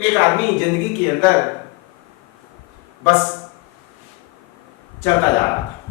एक आदमी जिंदगी के अंदर बस चलता जा रहा था।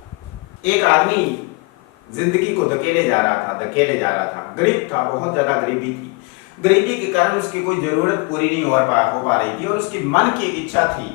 एक आदमी जिंदगी को धकेले जा रहा था। गरीब था, बहुत ज्यादा गरीबी थी। गरीबी के कारण उसकी कोई जरूरत पूरी नहीं हो पा रही थी और उसकी मन की एक इच्छा थी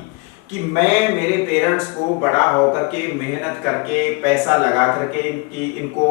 कि मैं मेरे पेरेंट्स को बड़ा होकर के मेहनत करके पैसा लगा करके इनको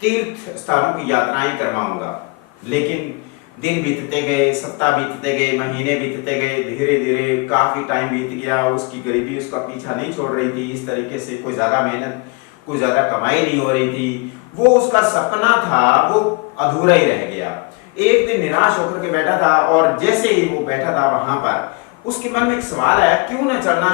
तीर्थ स्थानों की यात्राएं करवाऊंगा। लेकिन दिन बीतते गए, सप्ताह बीतते गए, महीने बीतते गए, धीरे धीरे काफी टाइम बीत गया। उसकी गरीबी उसका पीछा नहीं छोड़ रही थी। इस तरीके से कोई ज्यादा मेहनत, कोई ज्यादा कमाई नहीं हो रही थी। वो उसका सपना था, वो अधूरा ही रह गया। एक दिन निराश होकर के बैठा था और जैसे ही वो बैठा था वहां पर उसके मन में एक सवाल आया, क्यों ना चलना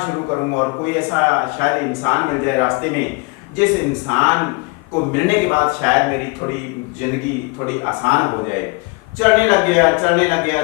शुरू करूं और कोई ऐसा शायद इंसान मिल जाए रास्ते में, जिस इंसान को मिलने के बाद शायद मेरी थोड़ी जिंदगी थोड़ी आसान हो जाए। चलने लग गया,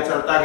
चलता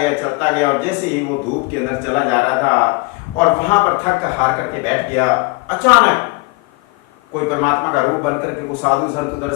गया और जैसे ही वो धूप के अंदर चला जा रहा था और वहां पर थक हार करके बैठ गया, अचानक कोई परमात्मा का रूप बनकर के वो साधु संत उधर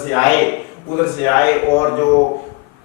से आए और जो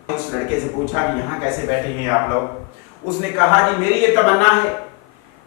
उस लड़के से पूछा कि यहाँ कैसे बैठे हैं आप लोग। उसने कहा कि मेरी ये तमन्ना है,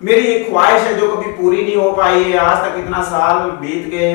मेरी एक ख्वाहिश है जो कभी पूरी नहीं हो पाई है। आज तक इतना साल बीत गए,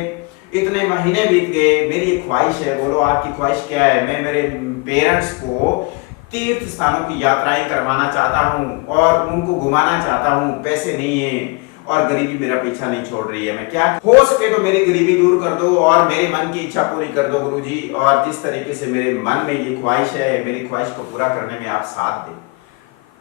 इतने महीने बीत गए, मेरी एक ख्वाहिश है। बोलो आपकी ख्वाहिश क्या है? मैं मेरे पेरेंट्स को तीर्थ स्थानों की यात्राएं करवाना चाहता हूँ और उनको घुमाना चाहता हूँ। पैसे नहीं है और गरीबी मेरा पीछा नहीं छोड़ रही है। मैं क्या हो सके तो मेरी गरीबी दूर कर दो और मेरे मन की इच्छा पूरी कर दो गुरुजी। और जिस तरीके से मेरे मन में ये ख्वाहिश है, मेरी ख्वाहिश को पूरा करने में आप साथ दें।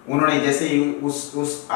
उन्होंने जैसे ही उस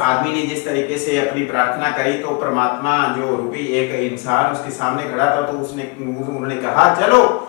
आदमी ने जिस तरीके से अपनी प्रार्थना करी तो परमात्मा जो रूपी एक इंसान उसके सामने खड़ा था, तो उन्होंने कहा चलो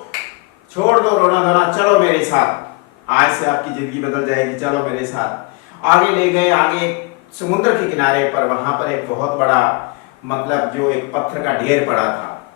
छोड़ दो रोना धोना, चलो मेरे साथ, आज से आपकी जिंदगी बदल जाएगी, चलो मेरे साथ। आगे ले गए, आगे समुद्र के किनारे पर, वहां पर एक बहुत बड़ा मतलब जो एक पत्थर का ढेर पड़ा था।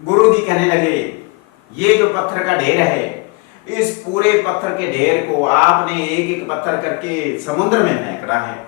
गुरु जी कहने लगे ये जो पत्थर का ढेर है, इस पूरे पत्थर के ढेर को आपने एक एक पत्थर करके समुद्र में फेंकना है।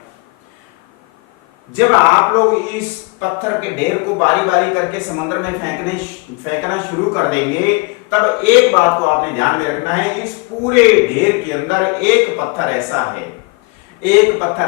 जब आप लोग इस पत्थर के ढेर को बारी बारी करके समुद्र में फेंकना शुरू कर देंगे, तब एक बात को आपने ध्यान में रखना है, इस पूरे ढेर के अंदर एक पत्थर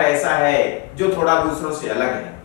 ऐसा है जो थोड़ा दूसरों से अलग है।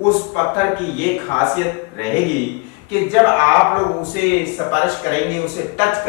उस पत्थर की ये खासियत रहेगी कि जब आप लोग उसे स्पर्श करेंगे, उसे टच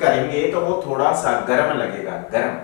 करेंगे तो वो थोड़ा सा गर्म लगेगा, गर्म।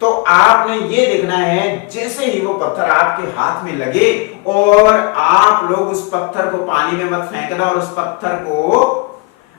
तो आपने ये देखना है जैसे ही वो पत्थर आपके हाथ में लगे और आप लोग उस पत्थर को पानी में मत फेंकना और उस पत्थर को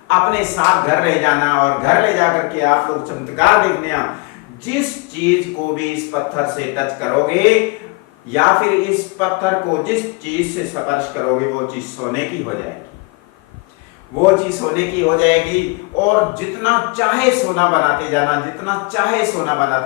अपने साथ घर ले जाना और घर ले जाकर के आप लोग चमत्कार देखना। जिस चीज को भी इस पत्थर से टच करोगे या फिर इस पत्थर को जिस चीज से स्पर्श करोगे वो चीज सोने की हो जाएगी, वो चीज सोने की हो जाएगी। और जितना चाहे सोना बनाते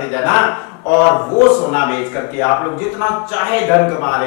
जाना और वो सोना बेच करके आप लोग जितना चाहे धन कमा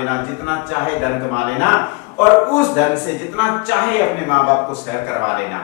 लेना और उस धन से जितना चाहे अपने माँ बाप को सैर करवा लेना।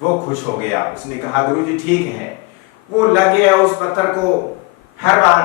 वो खुश हो गया, उसने कहा गुरुजी ठीक है। वो लग गया उस पत्थर को, हर बार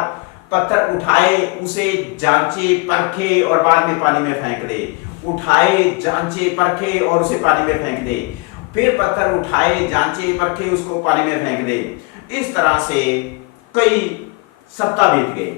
पत्थर उठाए, उसे जांचे परखे और बाद में पानी में फेंक दे, उठाए जांचे परखे और उसे पानी में फेंक दे, फिर पत्थर उठाए जांचे परखे उसको पानी में फेंक दे। इस तरह से कई सप्ताह बीत गए,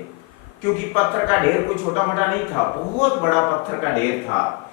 क्योंकि पत्थर का ढेर कोई छोटा मोटा नहीं था, बहुत बड़ा पत्थर का ढेर था।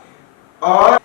और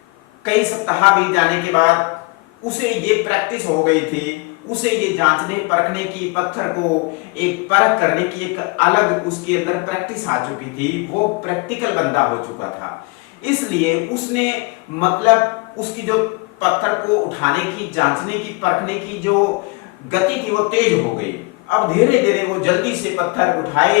कई सप्ताह बीत जाने के बाद उसे ये प्रैक्टिस हो गई थी, उसे ये जांचने परखने की, पत्थर को एक परख करने की एक अलग उसके अंदर प्रैक्टिस आ चुकी थी। वो प्रैक्टिकल बंदा हो चुका था, इसलिए उसने मतलब उसकी जो पत्थर को उठाने की, जांचने की, परखने की जो गति थी वो तेज हो गई। अब धीरे धीरे वो जल्दी से पत्थर उठाए,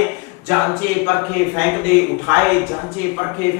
जांचे परखे फेंक दे, उठाए जांचे परखे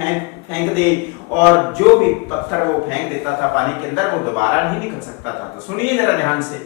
फेंक दे और जो भी पत्थर वो फेंक देता था पानी के अंदर वो दोबारा नहीं निकल सकता था। तो सुनिए जरा ध्यान से,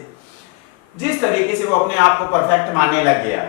जिस तरीके से वो अपने आप को परफेक्ट मानने लग गया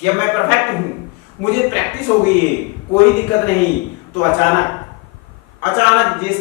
कि अब मैं परफेक्ट हूं, मुझे प्रैक्टिस हो गई है, कोई दिक्कत नहीं। तो अचानक जिस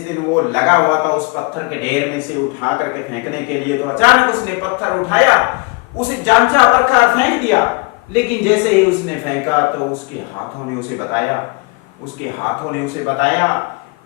दिन वो लगा हुआ था उस पत्थर के ढेर में से उठा करके फेंकने के लिए, तो अचानक उसने पत्थर उठाया, उसे जांचा परखा, फेंक दिया। लेकिन जैसे ही उसने फेंका तो उसके हाथों ने उसे बताया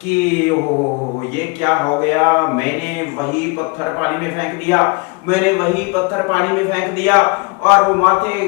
कि ओ ये क्या हो गया, मैंने वही पत्थर पानी में फेंक दिया, मैंने वही पत्थर पानी में फेंक दिया, और वो माथे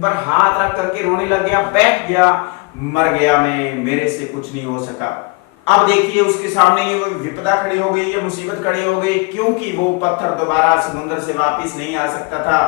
पर हाथ रख करके रोने लग गया, बैठ गया, मर गया मैं, मेरे से कुछ नहीं हो सका। अब देखिए उसके सामने ये विपदा खड़ी हो गई, ये मुसीबत खड़ी हो गई, क्योंकि वो पत्थर दोबारा समुद्र से वापस नहीं आ सकता था।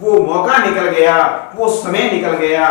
वो मौका निकल गया, वो समय निकल गया,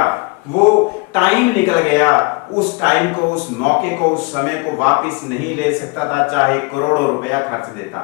वो टाइम निकल गया। उस टाइम को, उस मौके को, उस समय को वापस नहीं ले सकता था, चाहे करोड़ों रुपया खर्च देता,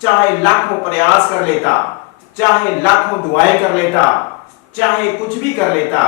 चाहे लाखों प्रयास कर लेता, चाहे लाखों दुआएं कर लेता, चाहे कुछ भी कर लेता,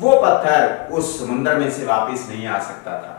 वो पत्थर उस समुद्र में से वापस नहीं आ सकता था।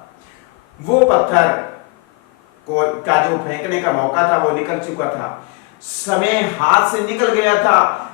वो पत्थर को का जो फेंकने का मौका था वो निकल चुका था, समय हाथ से निकल गया था।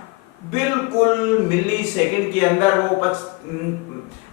बिल्कुल मिली सेकंड के अंदर वो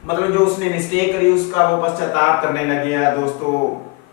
मतलब जो उसने मिस्टेक करी उसका वो पश्चाताप करने लग गया। दोस्तों,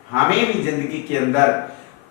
हमें भी जिंदगी के अंदर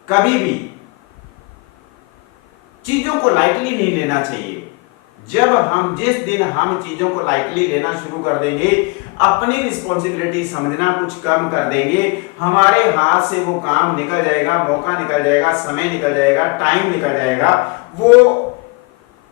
कभी भी चीजों को लाइटली नहीं लेना चाहिए। जिस दिन हम चीजों को लाइटली लेना शुरू कर देंगे, अपनी रिस्पॉन्सिबिलिटी समझना कुछ कम कर देंगे, हमारे हाथ से वो काम निकल जाएगा, मौका निकल जाएगा, समय निकल जाएगा, टाइम निकल जाएगा, वो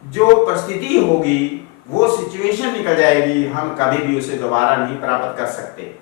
जो परिस्थिति होगी, वो सिचुएशन निकल जाएगी, हम कभी भी उसे दोबारा नहीं प्राप्त कर सकते।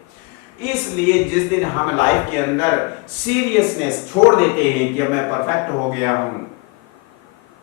इसलिए जिस दिन हम लाइफ के अंदर सीरियसनेस छोड़ देते हैं कि अब मैं परफेक्ट हो गया हूं,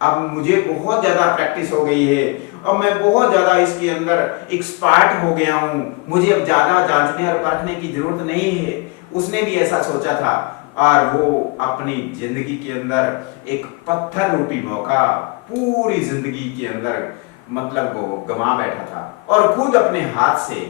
अब मुझे बहुत ज्यादा प्रैक्टिस हो गई है, अब मैं बहुत ज्यादा इसके अंदर एक्सपर्ट हो गया हूं, मुझे अब ज्यादा जांचने और परखने की जरूरत नहीं है, उसने भी ऐसा सोचा था, और वो अपनी जिंदगी के अंदर एक पत्थर रूपी मौका पूरी जिंदगी के अंदर मतलब वो गंवा बैठा था, और खुद अपने हाथ से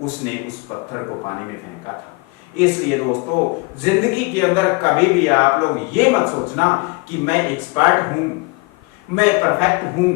उसने उस पत्थर को पानी में फेंका था। इसलिए दोस्तों, जिंदगी के अंदर कभी भी आप लोग ये मत सोचना कि मैं एक्सपर्ट हूं, मैं परफेक्ट हूं,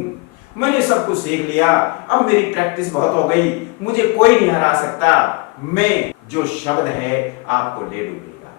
मैंने सब कुछ सीख लिया, अब मेरी प्रैक्टिस बहुत हो गई, मुझे कोई नहीं हरा सकता, मैं जो शब्द है आपको ले डूबेगा।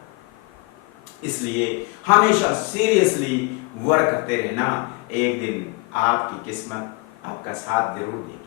इसलिए हमेशा सीरियसली वर्क करते रहना, एक दिन आपकी किस्मत आपका साथ जरूर देगी।